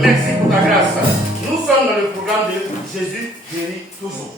Merci pour ta grâce. Nous sommes dans le programme de Jésus guérit toujours.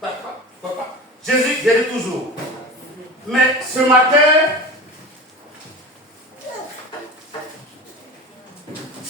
Papa, Jésus guérit toujours. Mais ce matin,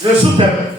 le sous-thème,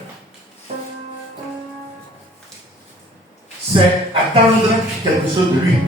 c'est attendre quelque chose de lui,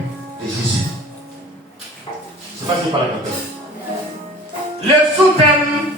de Jésus. Je ne sais pas si je parle comme ça. Le sous-thème,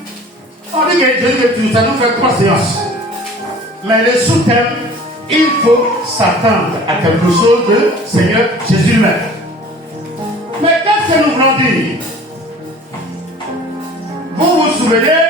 on dit que Jésus est tout, ça nous fait 3 séances. Mais le sous-thème, il faut s'attendre à quelque chose de Seigneur Jésus lui-même. Mais qu'est-ce que nous voulons dire? Vous vous souvenez,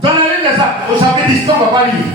dans la ligne des Actes, au chapitre 10, on ne va pas lire.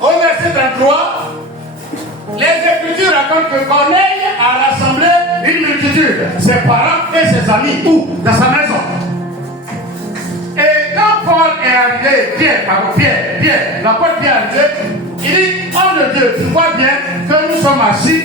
Au verset 33, les Écritures racontent que Corneille a rassemblé une multitude, ses parents et ses amis, où? Dans sa maison. Et quand Paul est arrivé, Pierre, l'apôtre Pierre est arrivé, il dit, homme de Dieu, tu vois bien que nous sommes assis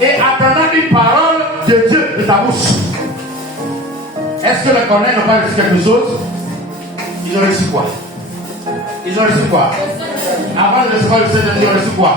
et attendant une parole de Dieu de ta bouche. Est-ce que les Corneilles n'ont pas reçu quelque chose? Ils ont reçu quoi? Avant de recevoir le Seigneur, ils ont reçu quoi?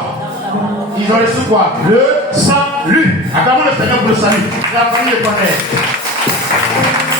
Ils ont reçu quoi? Le salut. Attendons le Seigneur pour le salut. La famille de Corneille.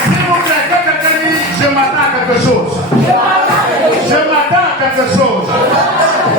S'il vous plaît, quand quelqu'un dit je m'attends à quelque chose.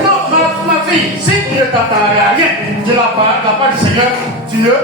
Non, ma fille, si tu ne t'attends à rien de la part du Seigneur, tu ne.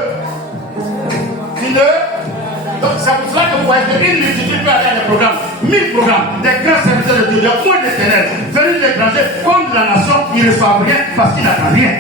Donc c'est pour cela que vous voyez qu'une multitude peut aller à des programmes, 1000 programmes, des grands serviteurs de Dieu, des points d'éternel, venus de l'étranger, comme de la nation, ils ne reçoivent rien parce qu'ils n'attendent rien.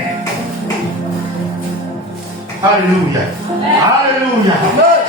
Alléluia. Alléluia.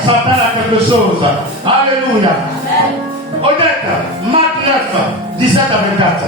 Satan a quelque chose. Alléluia. Honnête, Marc 9, 17 à 24.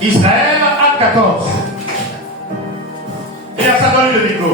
Israël, Acte 14. Et à ça donne le micro.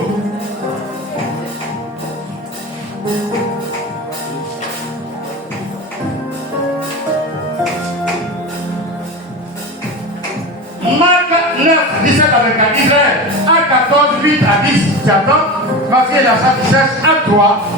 Marc 9, 17 à 24. Israël, Acte 14, 8 à 10. Tu attends? Parce qu'il y a ça qui cherche Acte 3.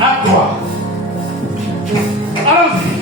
Acte 3. Allons-y.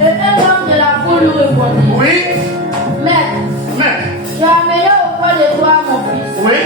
Et un homme de la foule lui répondit. Oui. Maître. J'ai amené auprès de toi mon fils. Oui.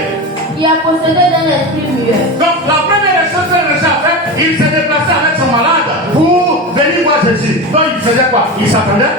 Qui a possédé d'un esprit muet. Donc la première chose que le a fait, il s'est déplacé avec son malade pour venir voir Jésus. Donc il faisait quoi? Il s'attendait.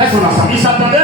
Est-ce qu'on a ça? Il s'attendait à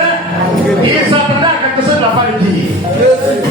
quelque chose de la part de qui?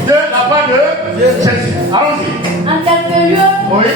De la part de Jésus. Allons-y. En quelques lieux, Oui.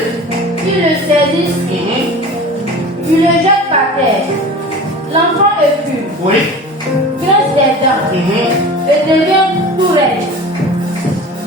ils le saisissent. Ils le jettent par terre. L'enfant est pur. Oui. Grince des dents. Et devient tout raide.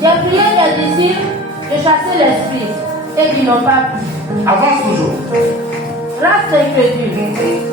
J'ai prié les disciples de chasser l'esprit. Et ils n'ont pas pu. Avance toujours. Race incrédule,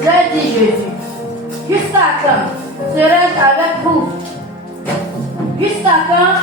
leur dit Jésus. Jusqu'à quand serai-je avec vous? Jusqu'à quand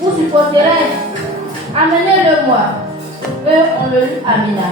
vous supporterez-je? Amenez-le-moi. Eux, on le lui amena.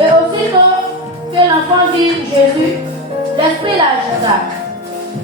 Et aussitôt que l'enfant vit Jésus, l'esprit l'agita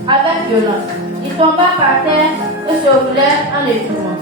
avec violence. Il tomba par terre et se roulait en étourdant.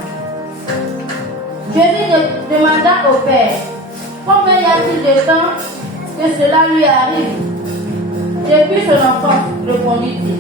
Jésus demanda au Père, combien y a-t-il de temps que cela lui arrive? Depuis son enfance, répondit-il.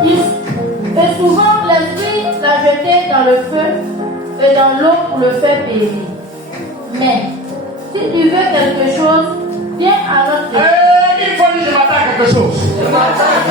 Et souvent l'esprit l'a jeté dans le feu et dans l'eau pour le faire périr. Mais si tu veux quelque chose, viens à notre Dieu. Il faut dire je m'attends à quelque chose.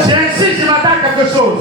J'insiste, je m'attends à quelque chose.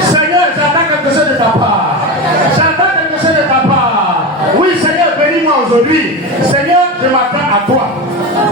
Seigneur, j'attends quelque chose de ta part. J'attends quelque chose de ta part. Oui, Seigneur, bénis-moi aujourd'hui. Seigneur, je m'attends à toi.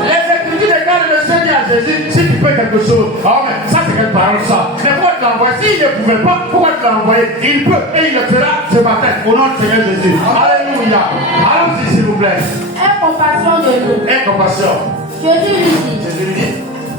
Les Écritures déclarent le Seigneur à Jésus, si tu peux quelque chose. Oh, mais ça, c'est quelle parole ça? Mais pourquoi tu l'as envoyé? S'il ne pouvait pas, pourquoi tu l'as envoyé? Il peut et il le fera ce matin. Au nom du Seigneur Jésus. Alléluia. Allons-y, s'il vous plaît. Aie compassion de nous. Aie compassion. Jésus lui dit, Jésus lui dit,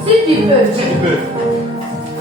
si tu peux. si tu peux.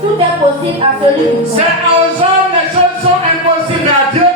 tout est possible à celui qui C'est croit. aux hommes les choses sont impossibles, mais à Dieu,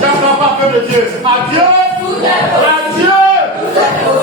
j'entends pas peur de Dieu. À Dieu,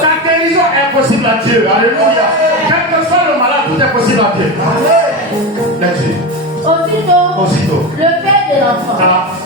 ta guérison est possible à Dieu. Alléluia. Quel que soit le malade, tout est possible à Dieu. Là-dessus. Aussitôt, le père de l'enfant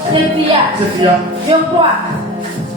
s'écria, je crois,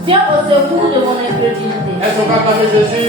viens au secours de mon incrédulité. Est-ce qu'on va acclamer Jésus?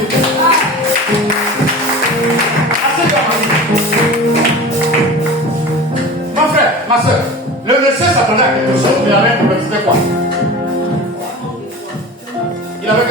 Mon frère, ma soeur, le monsieur s'attendait à quelque chose, mais il avait un problème. C'était quoi? Il avait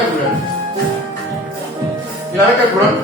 quel problème?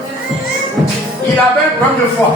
Il avait un problème de foi.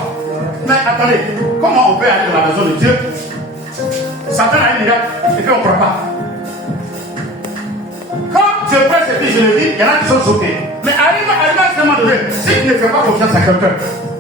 Mais attendez, comment on peut aller dans la maison de Dieu? Satan a un miracle et puis on ne croit pas. Quand je prêche et puis je le dis, il y en a qui sont choqués. Mais arrive à ce moment donné, si tu ne fais pas confiance à quelqu'un,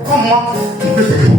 comme moi, tu peux t'aider.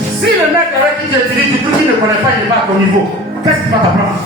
Si le mec avec qui je dis, tu ne connais pas, il n'est pas à ton niveau, qu'est-ce qu'il va t'apprendre?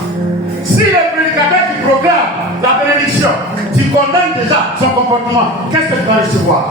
Si le prédicateur qui proclame la bénédiction, tu condamnes déjà son comportement, qu'est-ce que tu vas recevoir?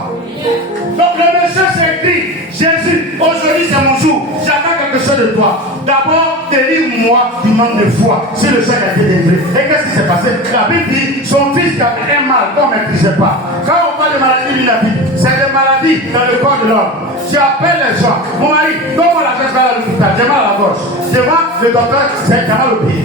Donc le monsieur s'est écrit, Jésus, aujourd'hui c'est mon jour, j'attends quelque chose de toi. D'abord, délivre-moi du manque de foi, si le Seigneur a été délivré. Et qu'est-ce qui s'est passé? La Bible dit, son fils avait un mal qu'on ne maîtrisait pas. Quand on parle de maladie, il a dit, c'est des maladies dans le corps de l'homme. Tu appelles les gens, mon mari, donne-moi la chaise à l'hôpital, j'ai mal à la gorge. Devant le docteur, j'ai mal au pied.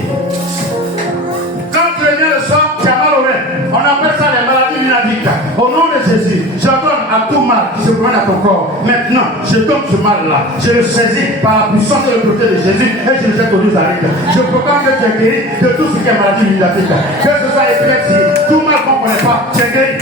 Quand tu viens le soir, tu as mal au rein. On appelle ça les maladies lunatiques. Au nom de Jésus, j'ordonne à tout mal qui se promène à ton corps. Maintenant, je donne ce mal-là. Je le saisis par la puissance et l'autorité de Jésus et je le jette au Dieu d'arrêt. Je proclame que tu es guéri de tout ce qui est maladie lunatique. Que ce soit épilepsie, tout mal qu'on ne connaît pas, tu es guéri.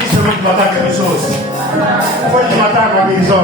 Qui se veut que tu m'attends à quelque chose? Pourquoi tu m'attends à ma guérison?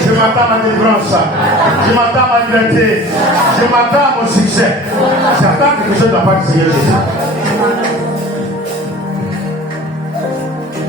Je m'attends à ma délivrance. Je m'attends à ma liberté. Je m'attends à mon succès. J'attends quelque chose de la part du Seigneur Jésus.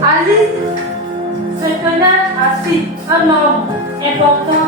Ali se tenait assis, un homme important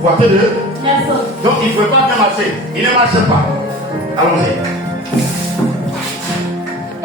boiteux de naissance. Donc il ne pouvait pas bien marcher. Il ne marchait pas. Allons-y.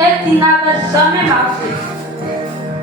Et qui n'avait jamais marché.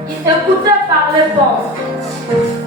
Il écoutait parler fort.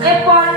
Et Paul,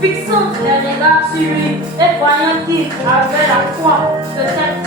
fixant les regards sur lui et voyant qu'il avait la foi, peut-être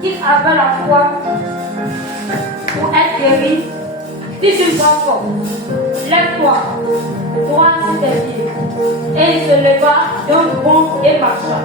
qu'il avait la foi pour être guéri, dit une voix forte, lève-toi, droit sur tes pieds. Et il se leva d'un bond et marcha.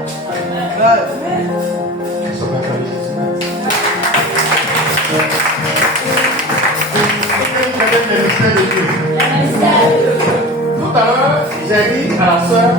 Tout à l'heure, j'ai dit à la soeur,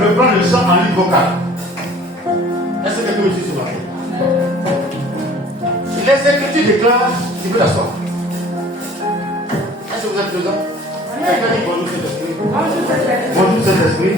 reprends le chant en ligne vocale. Est-ce que quelqu'un me suit sur la tête? Les Écritures déclarent, tu peux t'asseoir. Est-ce que vous êtes dedans? Quelqu'un dit bonjour Saint-Esprit. Bonjour Saint-Esprit.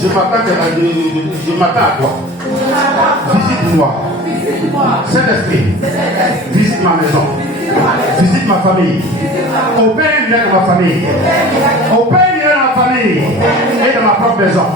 Je m'attends à toi. Visite-moi. Saint-Esprit. Visite ma maison. Visite ma famille. Opère une dans ma famille. Opère une dans ma famille. Et dans ma propre maison.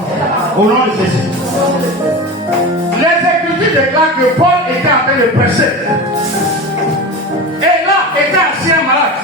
Au nom de Jésus. Les Écritures déclarent que Paul était en train de prêcher. Et là était assis un malade.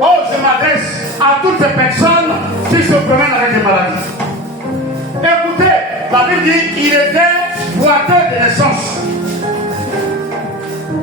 Oh, je m'adresse à toutes ces personnes qui se promènent avec des maladies. Écoutez, la Bible dit qu'il était boiteux de naissance.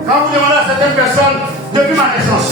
Quand vous demandez à certaines personnes, depuis ma naissance,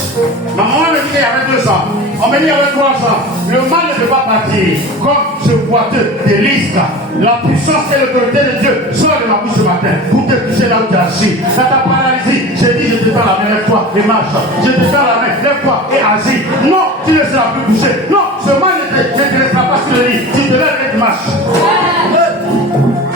ma maman me dit qu'il y avait 2 ans, on me dit qu'il y avait 3 ans, le mal ne peut pas partir. Comme ce boiteux de listes, la puissance et l'autorité de Dieu sort de ma bouche ce matin pour te toucher là où tu es assis. Ça t'a paralysé, j'ai dit je te tends la main, lève-toi et marche. Je te tends la main, lève-toi et agis. Non, tu ne seras plus touché. Non, ce mal ne te laissera pas sur le lit. Tu te lèves et tu marches.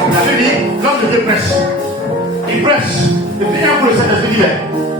La Bible dit, l'homme de Dieu prêche. Il prêche. Et puis un coup, le Saint-Esprit dit,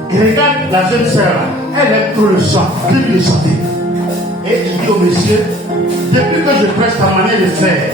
il regarde la jeune sœur, elle aime trop le chant, que lui le chanter. Et il dit au monsieur, depuis que je prêche ta manière de faire,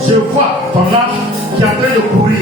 je vois ton âme qui est en train de courir.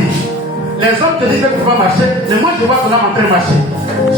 Les hommes te disent que tu ne peux pas marcher, mais moi je vois ton âme en train de marcher.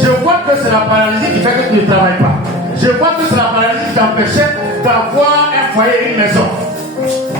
Je vois que c'est la paralysie qui fait que tu ne travailles pas. Je vois que c'est la paralysie qui t'empêchait d'avoir un foyer et une maison.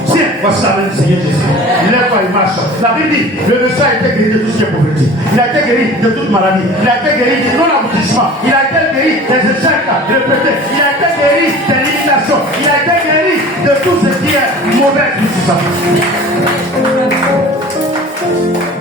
Si Tiens, voici la main du Seigneur Jésus. Lève-toi, il marche. La Bible dit, le médecin a été guéri de tout ce qui est pauvreté. Il a été guéri de toute maladie. Il a été guéri du non-aboutissement. Il a été guéri des échecs répétés. Il a été guéri des limitations. Il a été guéri de tout ce qui est mauvais.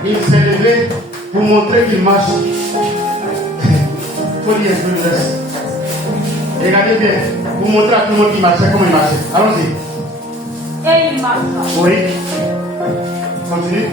Il s'est levé pour montrer qu'il marche. Il faut dire un peu de reste. Regardez bien, pour montrer à tout le monde qu'il marchait, comment il marchait. Allons-y. Et il marcha. Oui. Continue.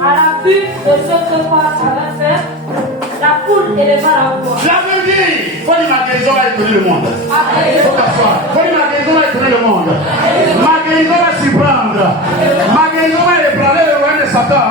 À la vue de ce que Paul avait fait, la foule éleva la voix. La Bible dit, faut dire ma guérison va étonner le monde. Amen. Faut t'asseoir. Faut dire ma guérison va étonner le monde. Ma guérison va surprendre. Ma guérison va ébranler le royaume de Satan.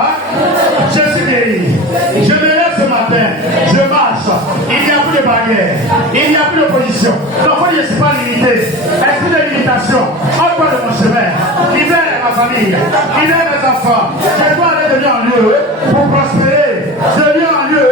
Je suis guéri. Je me lève ce matin. Je marche. Il n'y a plus de barrière. Il n'y a plus d'opposition. Donc, je ne suis pas limité. Esprit de limitation. Hors-toi de mon chemin. Libère ma famille. Libère mes enfants. Je dois aller de lieu en lieu pour prospérer. De lieu en lieu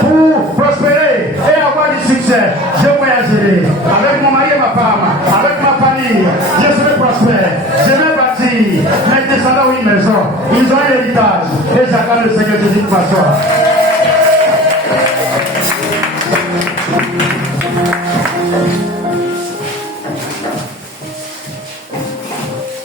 pour prospérer et avoir du succès. Je voyagerai avec mon mari et ma femme, avec ma famille. Je serai prospère. Je vais bâtir. Mes descendants ont une maison. Ils ont un héritage. Et j'acclame le Seigneur Jésus pour m'asseoir.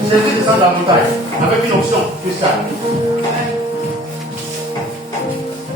Jésus descend de la montagne avec une option spéciale.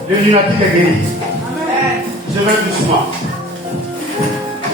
Le lunatique est guéri. Je vais doucement.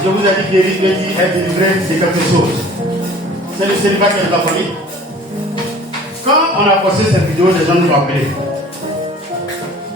Je vous ai dit guéri, mais dit être délivré de quelque chose. C'est le célibat qui est la famille. Quand on a posté cette vidéo, les gens nous ont appelé.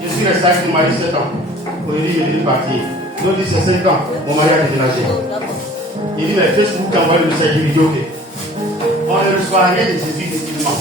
Je suis resté avec mon mari 7 ans. Aujourd'hui, il est parti. L'autre dit c'est 5 ans. Mon mari a déménagé. Il dit mais Facebook t'envoie le message de vidéo. On ne reçoit rien de Jésus définitivement.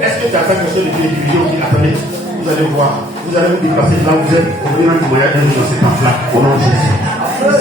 Est-ce que tu as fait quelque chose de vidéo qui attendez? Vous allez voir. Vous allez vous déplacer de là où vous êtes pour venir un témoignage dans cet temps-là au nom de Jésus.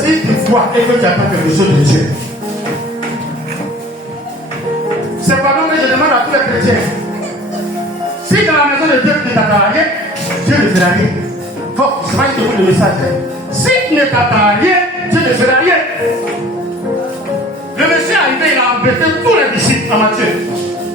Si tu vois et que tu attends quelque chose de Dieu, c'est pendant que je demande à tous les chrétiens. Si dans la maison de Dieu tu ne t'attends à rien, Dieu ne fera rien. C'est pas juste le message. Si tu ne t'attends à rien, Dieu ne fera rien. Le Messie est arrivé, il a embêté tous les disciples en Matthieu.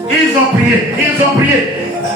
Ils ont prié, ils ont prié.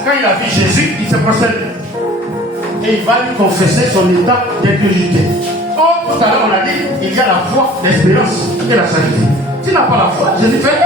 Quand il a vu Jésus, il se procède. Et il va lui confesser son état d'incrédulité. Or, tout à l'heure, on a dit, il y a la foi, l'espérance et la charité. Si tu n'as pas la foi, Jésus fait.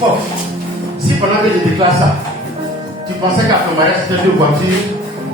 Bon, si pendant que je déclare ça, tu pensais qu'à ton mariage c'était 2 voitures,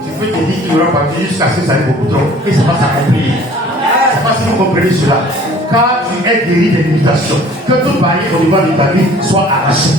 tu peux te dire qu'il y aura pas jusqu'à ce que ça aille beaucoup trop. Et c'est pas ça compris. C'est pas si vous comprenez cela. Car tu es guéri des limitations. Que toute barrière au niveau de ta vie soit arrachée.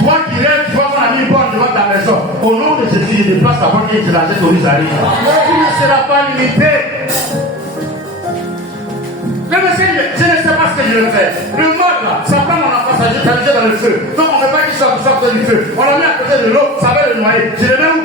Toi qui rêves, tu vois ton ami bon devant ta maison. Au nom de Jésus, je déplace la porte et je la jette au Israël. Tu ne seras pas limité. Le monsieur, je ne sais pas ce que je vais faire. Le mode là, ça prend mon enfant, ça jette dans le feu. Donc on ne veut pas qu'il sorte du feu. On l'a mis à côté de l'eau, ça va le noyer. Je le mets où?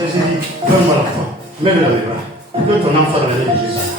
Jésus dit, donne-moi l'enfant. Mets-le dans les bras. Que ton enfant soit dans les mains de Jésus.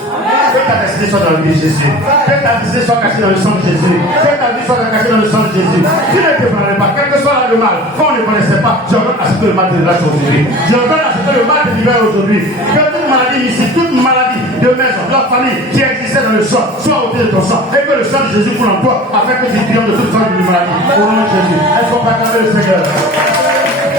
Que ta destinée soit dans le vie de Jésus. Que ta destinée soit cachée dans le sang de Jésus. Que ta vie soit cachée dans le sang de Jésus. Tu ne te prendrais pas, quel que soit le mal. Quand on ne connaissait pas, j'ordonne à ce que le mal te relâche aujourd'hui. J'ordonne à ce que le mal te libère aujourd'hui. Que toute maladie ici, toute maladie de maison, de la famille qui existait dans le sang, soit ôtée de ton sang. Et que le sang de Jésus coule en toi, afin que tu triomphes de toute forme de maladie. Au nom de Jésus. Est-ce qu'on peut acclamer le Seigneur?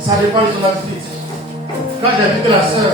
Ça dépend de ton attitude. Quand j'ai vu que la sœur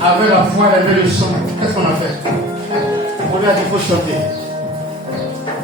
avait la foi, elle aimait le chant, qu'est-ce qu'on a fait? On lui a dit qu'il faut chanter.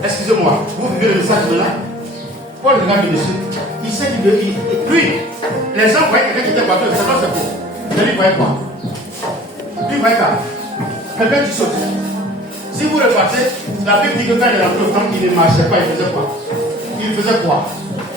Excusez-moi, vous vivez le message de là? Paul regarde dessus. Il sait qu'il lui, les gens voyaient quelqu'un qui était battu, c'est pas c'est faux. Mais lui, il ne voyait pas. Lui, il voyait pas. Quelqu'un qui saute. Si vous le battez, la Bible dit que quand il est rentré au camp, il ne marchait pas, il faisait quoi? Il faisait quoi?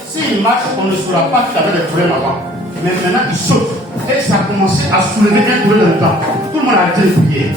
S'il marche, on ne saura pas qu'il avait des problèmes avant. Mais maintenant, il saute. Et ça a commencé à soulever un problème dans le temps. Tout le monde a arrêté de prier.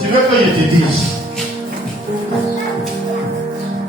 Tu veux que je te dise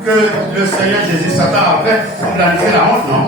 que le Seigneur Jésus, Satan avait organisé la honte, non?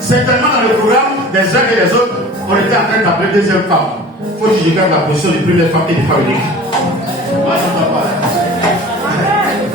Certainement dans le programme des uns et des autres, on était en train d'appeler deuxième femme. Faut que je garde la position de première femme et de femme unique. Moi, je n'entends pas.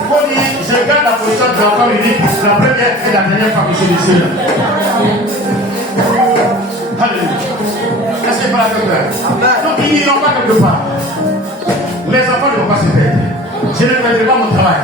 Faut dire, je garde la position de la femme unique, la première et la dernière femme que je suis. Alléluia. Est-ce que pas quelque part? Donc, ils n'iront pas quelque part. Les enfants ne vont pas se perdre. Je ne perdrai pas mon travail.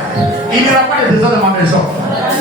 Il n'y aura pas de désordre dans ma maison.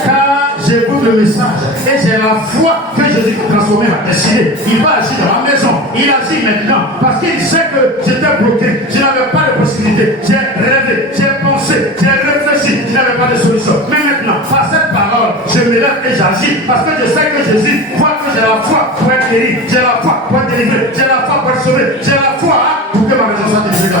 Car j'écoute le message et j'ai la foi que Jésus peut transformer ma destinée. Il va agir dans ma maison. Il agit maintenant parce qu'il sait que j'étais bloqué. Je n'avais pas de possibilité. J'ai rêvé, j'ai pensé, j'ai réfléchi. Je n'avais pas de solution. Mais maintenant, par cette parole, je me lève et j'agis parce que je sais que Jésus voit que j'ai la foi pour être guéri. J'ai la foi pour être délivré. J'ai la foi pour être sauvé. J'ai la foi pour que ma maison soit délivrée de la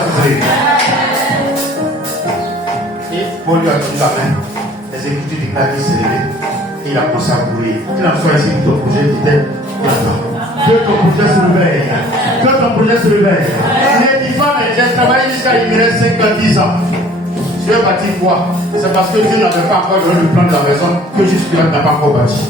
sorcellerie. Et Paul lui a donné la main. Les écritures du Christ s'est levé. Et il a commencé à courir. Il a fait ici ton projet qui était que ton projet se réveille. Que ton projet se réveille. Ne dis pas, mais j'ai travaillé jusqu'à il me reste 5 ans, 10 ans. Je vais bâtir quoi? C'est parce que Dieu n'avait pas encore donné le plan de la maison que jusque-là n'a pas encore bâti.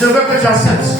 Je veux que tu acceptes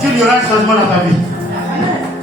qu'il y aura un changement dans ta vie.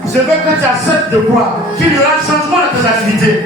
Je veux que tu acceptes de croire qu'il y aura un changement dans tes activités.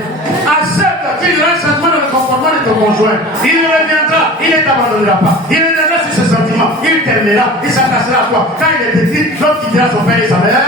Accepte qu'il y aura un changement dans le comportement de ton conjoint. Il reviendra, il ne t'abandonnera pas. Il reviendra sur ses sentiments, il t'aimera, il s'attachera à toi. Quand il est petit, l'autre qui dira son père et sa mère,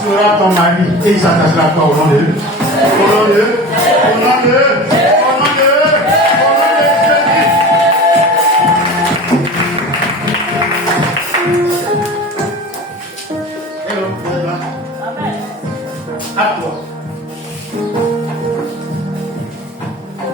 tu auras ton mari et il s'attachera à toi au nom de Dieu. Au nom de Dieu. Au nom de Dieu. Au nom de Dieu. Au nom de Jésus. Hello, vous êtes là? À toi.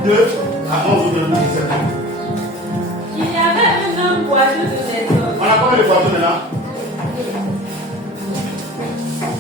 2 à 11 de 17. Il y avait un homme boiteux de désordre. On a combien de boiteux maintenant?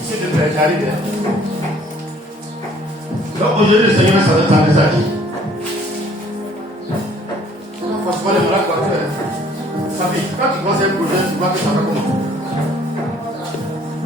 S'il te plaît, j'arrive. Donc aujourd'hui, le Seigneur s'adresse à mes amis. Franchement, les malades boiteux. Quand tu commences un projet, tu vois que ça va comment?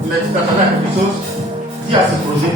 Mais tu t'attends à quelque chose, dis à ce projet,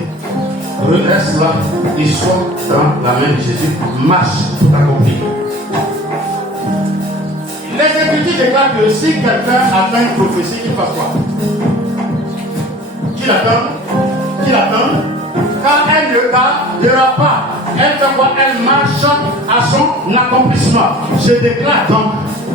reste là et sois dans la main de Jésus, marche pour t'accomplir. Les Écritures déclarent que si quelqu'un attend une prophétie, qu'il fasse quoi? Qu'il attend, quand elle ne l'aura pas, elle fait quoi? Elle marche à son accomplissement. Je déclare donc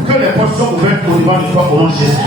que les portes sont ouvertes au devant de toi au nom de Jésus.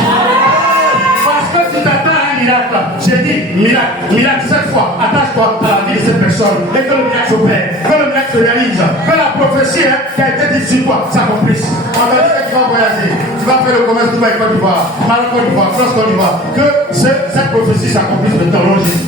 Parce que tu t'attends à un miracle. J'ai dit miracle cette fois. Attache-toi à la vie de cette personne et que le miracle s'opère, que le miracle se réalise, que la prophétie qui a été dite sur toi s'accomplisse. On t'a dit que tu vas voyager, tu vas faire le commerce Dubaï Côte d'Ivoire, Maroc Côte d'Ivoire, France Côte d'Ivoire. Que cette prophétie s'accomplisse de ton nom Jésus.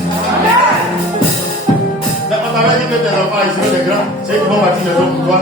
On t'avait dit que tes enfants ils seront des grands, c'est qu'ils vont bâtir les autres pour toi.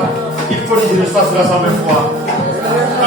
Il faut que je fasse cela 120 fois.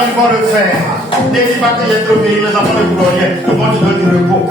Ils vont le faire. Ne dis pas que j'ai trop payé, les enfants ne voudront rien. Le monde donne du repos.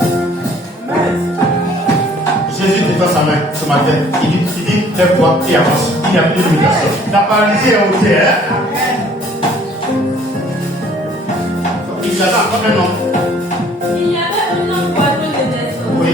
Jésus te fait sa main ce matin. Il dit lève-toi et avance. Il n'y a plus de limitation. La paralysie est ôtée. Il y avait encore un homme. Il y avait un homme boiteux de désordre. Oui.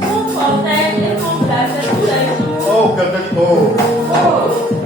Qu'on portait et qu'on plaçait tous les jours. Oh, quelqu'un dit oh.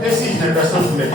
Et si je n'ai personne qui m'aide?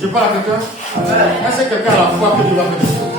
Je parle à quelqu'un. Est-ce que quelqu'un a la foi que Dieu va faire quelque chose?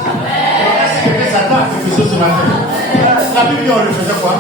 Est-ce que quelqu'un s'attend à quelque chose ce matin? La Bible, on le faisait quoi?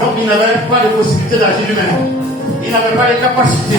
Donc il n'avait pas de possibilité d'agir lui-même. Il n'avait pas de capacité.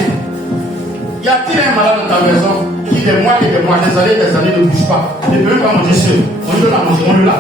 Y a-t-il un malade dans ta maison qui des mois et des mois, des années ne bouge pas? Ne peut même pas manger seul. On lui l'a mangé, on lui l'a.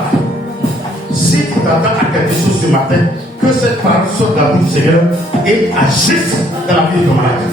Si tu t'attends à quelque chose ce matin, que cette parole sorte de la bouche du Seigneur et agisse dans la vie de ton malade.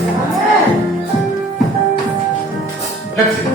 Lecture.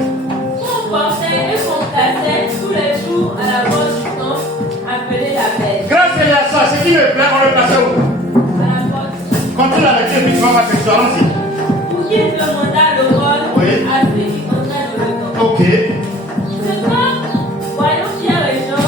Qu'on portait et qu'on plaçait tous les jours à la porte du temple appelé la Belle. Grâce à ça, ce qui me plaît, on le plaçait où? À la porte. Continue la lecture, puis tu vas voir quelque chose. Allons-y. Pour qu'il demanda le rôle à celui qui entrait dans le temple. Ok. Ce temps, voyant Pierre et Jean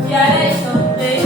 qui allaient entrer,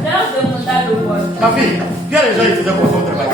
leur demanda le rôle. Ma fille, Pierre et Jean, ils faisaient quoi comme travail?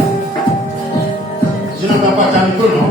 Je n'entends pas, tu as un micro, non?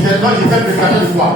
Il est dans le prédicateur du poids.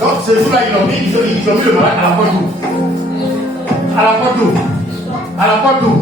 Donc ce jour-là, ils ont mis le malade à la porte d'où? À la porte d'où? À la porte d'où?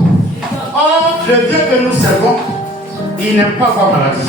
Or, le Dieu que nous servons, il n'aime pas voir maladie.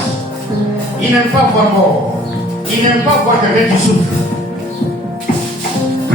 Il n'aime pas voir mort. Il n'aime pas voir quelqu'un qui souffre.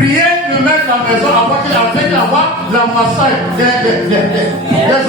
prier de mettre la maison avant qu'il envoie la moisson des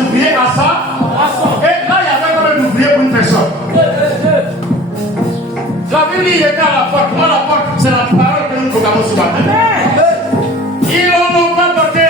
ouvriers à ça. Et là, il y avait quand même d'ouvriers pour une personne. J'avais dit, il était à la porte. Moi, la porte, c'est la parole que nous proclamons ce matin. Ils n'en ont pas doté.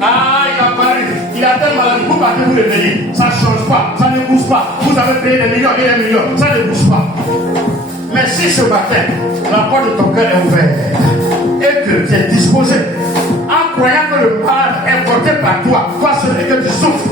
Ah, il a parlé. Il a telle maladie. Vous partez, vous revenez. Ça ne change pas. Ça ne bouge pas. Vous avez payé des millions et des millions. Ça ne bouge pas. Mais si ce matin, la porte de ton cœur est ouverte et que tu es disposé, en croyant que le mal est porté par toi, toi seul et que tu souffres.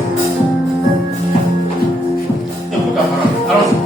Écoute la parole. Allons-y.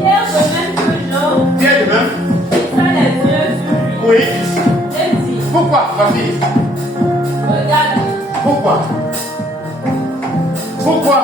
Pierre de même que Jean. Pierre de même. Fixa les yeux sur lui. Oui. Et dit. Pourquoi, ma fille? Regarde. Pourquoi? Pourquoi?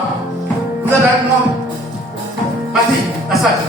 Vous êtes avec moi? Ma fille, la sage.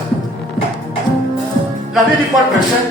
Il avait dit Paul prêchait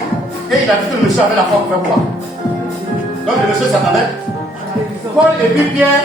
et il a dit que le monsieur avait la porte ouverte quoi. Donc le monsieur s'attendait. Paul et puis Pierre,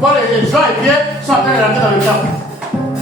Paul et Jean et Pierre sont en train de rentrer dans le camp.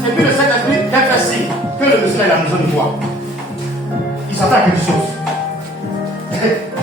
Et puis le Saint-Esprit a fait signe que le monsieur est la maison de foi. Il s'attend à quelque chose.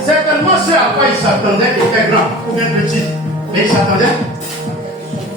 Certainement ce à quoi il s'attendait était grand ou bien petit. Mais il s'attendait.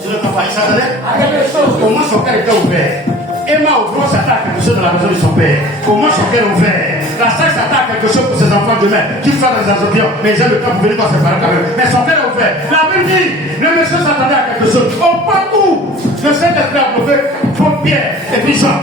Je ne comprends pas, il s'attendait à quelque chose. Au moins son cœur était ouvert. Emma Ouvron s'attend à quelque chose dans la maison de son père. Comment son cœur est ouvert? La sœur s'attend à quelque chose pour ses enfants demain. Qu'il soit dans les azopions. Mais ils ont le temps pour venir voir ses parents quand même. Mais son cœur est ouvert. La Bible dit, le monsieur s'attendait à quelque chose. Au point où le Saint-Esprit a prouvé pour Pierre et puis Jean.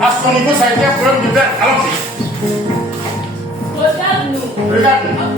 À son niveau, ça a été un problème de verre. Allons-y. Regarde-nous. Regarde-nous.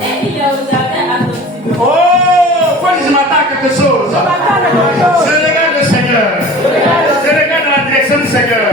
Et il est aux affaires attentivement. Oh, quand je m'attends à quelque chose. Je regarde le Seigneur. Je regarde dans la direction du Seigneur.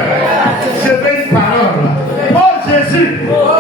Je veux une parole. Oh Jésus,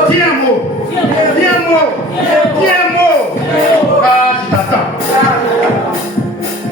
dis un mot. Dis un mot. Dis un mot. Ah, je t'attends.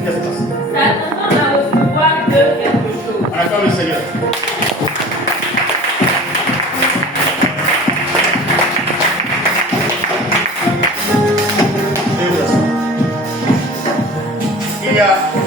Qu'est-ce qui se passe? S'attendant à recevoir de quelque chose. Attends le Seigneur.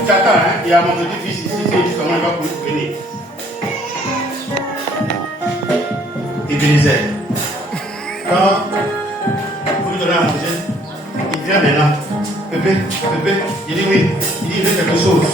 Tu attends, hein? Il y a mon petit-fils ici, c'est justement il va pour venir. Ebenezer. Quand vous lui donnez à manger, il vient maintenant. Pépé, il dit oui, il dit il veut quelque chose.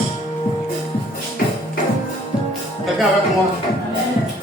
Quelqu'un avec moi?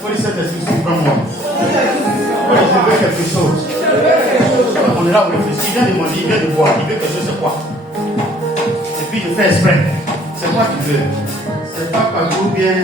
Faut lui cette esprit sur moi. Faut lui dire quelque chose. On est là où il réfléchit, il vient de manger, il vient de boire, il veut quelque chose, c'est quoi? Et puis je fais exprès. C'est quoi tu veux? C'est pas patrouille bien.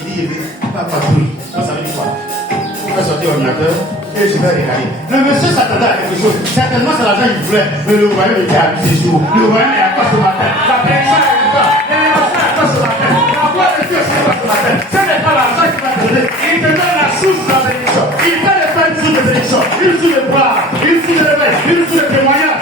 Il dit, il veut pas patrouille. Ça veut dire quoi? Je vais sortir l'ordinateur et je vais regarder. Le monsieur s'attendait à quelque chose. Certainement, c'est l'argent qu'il voulait. Mais le royaume était à lui ces jours. Le royaume est à quoi ce matin? La personne est à quoi? L'élévation est à quoi ce matin? La voix de Dieu est à quoi ce matin? Ce n'est pas l'argent qui va te donner. Il te donne la source de la bénédiction. Il va te faire une source de bénédiction. Une source de gloire. Une source de réveil. Une source de témoignage.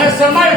Mais seulement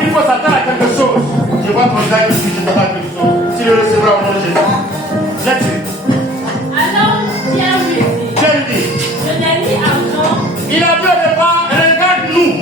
il faut s'attendre à quelque chose. Je vois ton visage ici, je t'attends à quelque chose. Tu le recevras au nom de Jésus. Là-dessus. Alors, Pierre lui dit. Pierre dit. Je n'ai ni argent. Il a dit au départ, regarde-nous.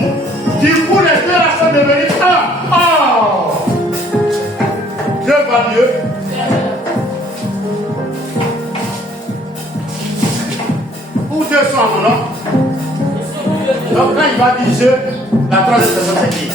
Du coup, les deux là sont devenus un. Oh! Dieu va mieux. Où deux sont en mon nom? Donc quand il va dire Dieu, la troisième personne c'est qui?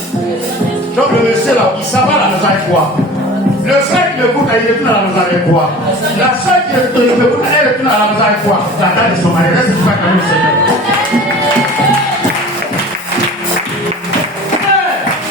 Donc le monsieur là, il s'en va à la maison avec quoi? Le frère qui le goûte, il retourne à la maison avec quoi? La soeur qui le goûte, elle retourne à la maison avec quoi? La taille de son mari, reste pas comme le Seigneur.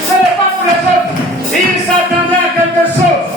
Ce n'est pas pour les autres. Il s'attendait à quelque chose.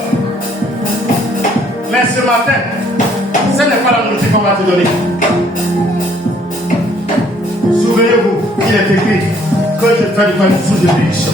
Mais ce matin, ce n'est pas la nourriture qu'on va te donner. Souvenez-vous, il est écrit que je fais du pain sous de bénédiction.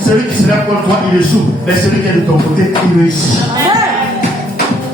Celui qui se lève contre toi, il échoue. Mais celui qui est de ton côté, il réussit.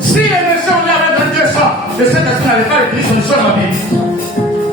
Si les méchants avaient dans 200, le Saint-Esprit n'allait pas les bénir sur la vie.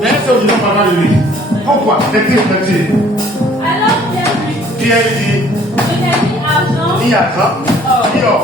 Mais c'est aujourd'hui on parle de lui. Pourquoi? L'écrit est Dieu. Alors Pierre dit, je n'ai ni argent, ni argent, ni or.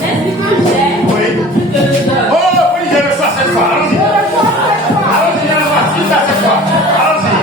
Mais ce que j'ai, Oui. je te le donne. Oh, oui, je le sois cette fois. Allons-y. Allons-y, je le sois. Si ça cette fois. Allons-y.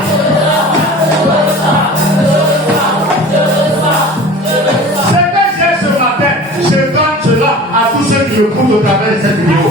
Ce que j'ai ce matin, je donne cela à tous ceux qui écoutent au travers de cette vidéo.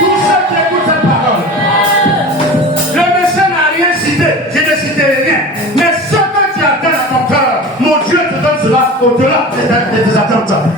Tous ceux qui écoutent cette parole.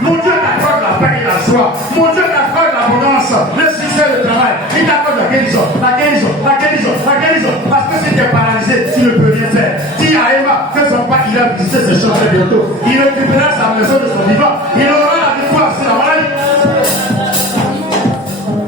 Mon Dieu t'accorde la paix et la joie. Mon Dieu t'accorde l'abondance, le succès, le travail. Il t'accorde la guérison, la guérison, la guérison, la guérison. Parce que si tu es paralysé, tu ne peux rien faire. Dis à Emma que son père, il a visité ses choses très bientôt. Il récupérera sa maison de son vivant. Il aura la victoire sur la maladie.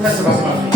Qu'est-ce qui se passe, ma fille?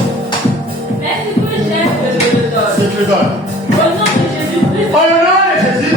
Merci que j'aime que je le donne. Je te le donne. Au nom de Jésus-Christ. Au nom de Jésus,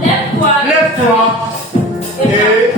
Lève-toi. lève-toi et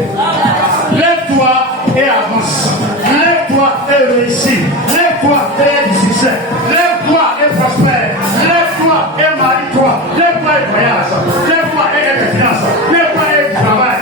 lève-toi et avance. Lève-toi et réussis. Lève-toi et aie du succès. Lève-toi et prospère. Lève-toi et marie-toi. Lève-toi et voyage. Lève-toi et aie des finances. Lève-toi et aie du travail.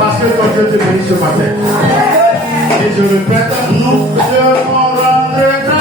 Parce que ton Dieu te bénit ce matin. Et je répète, nous devons rendre grâce.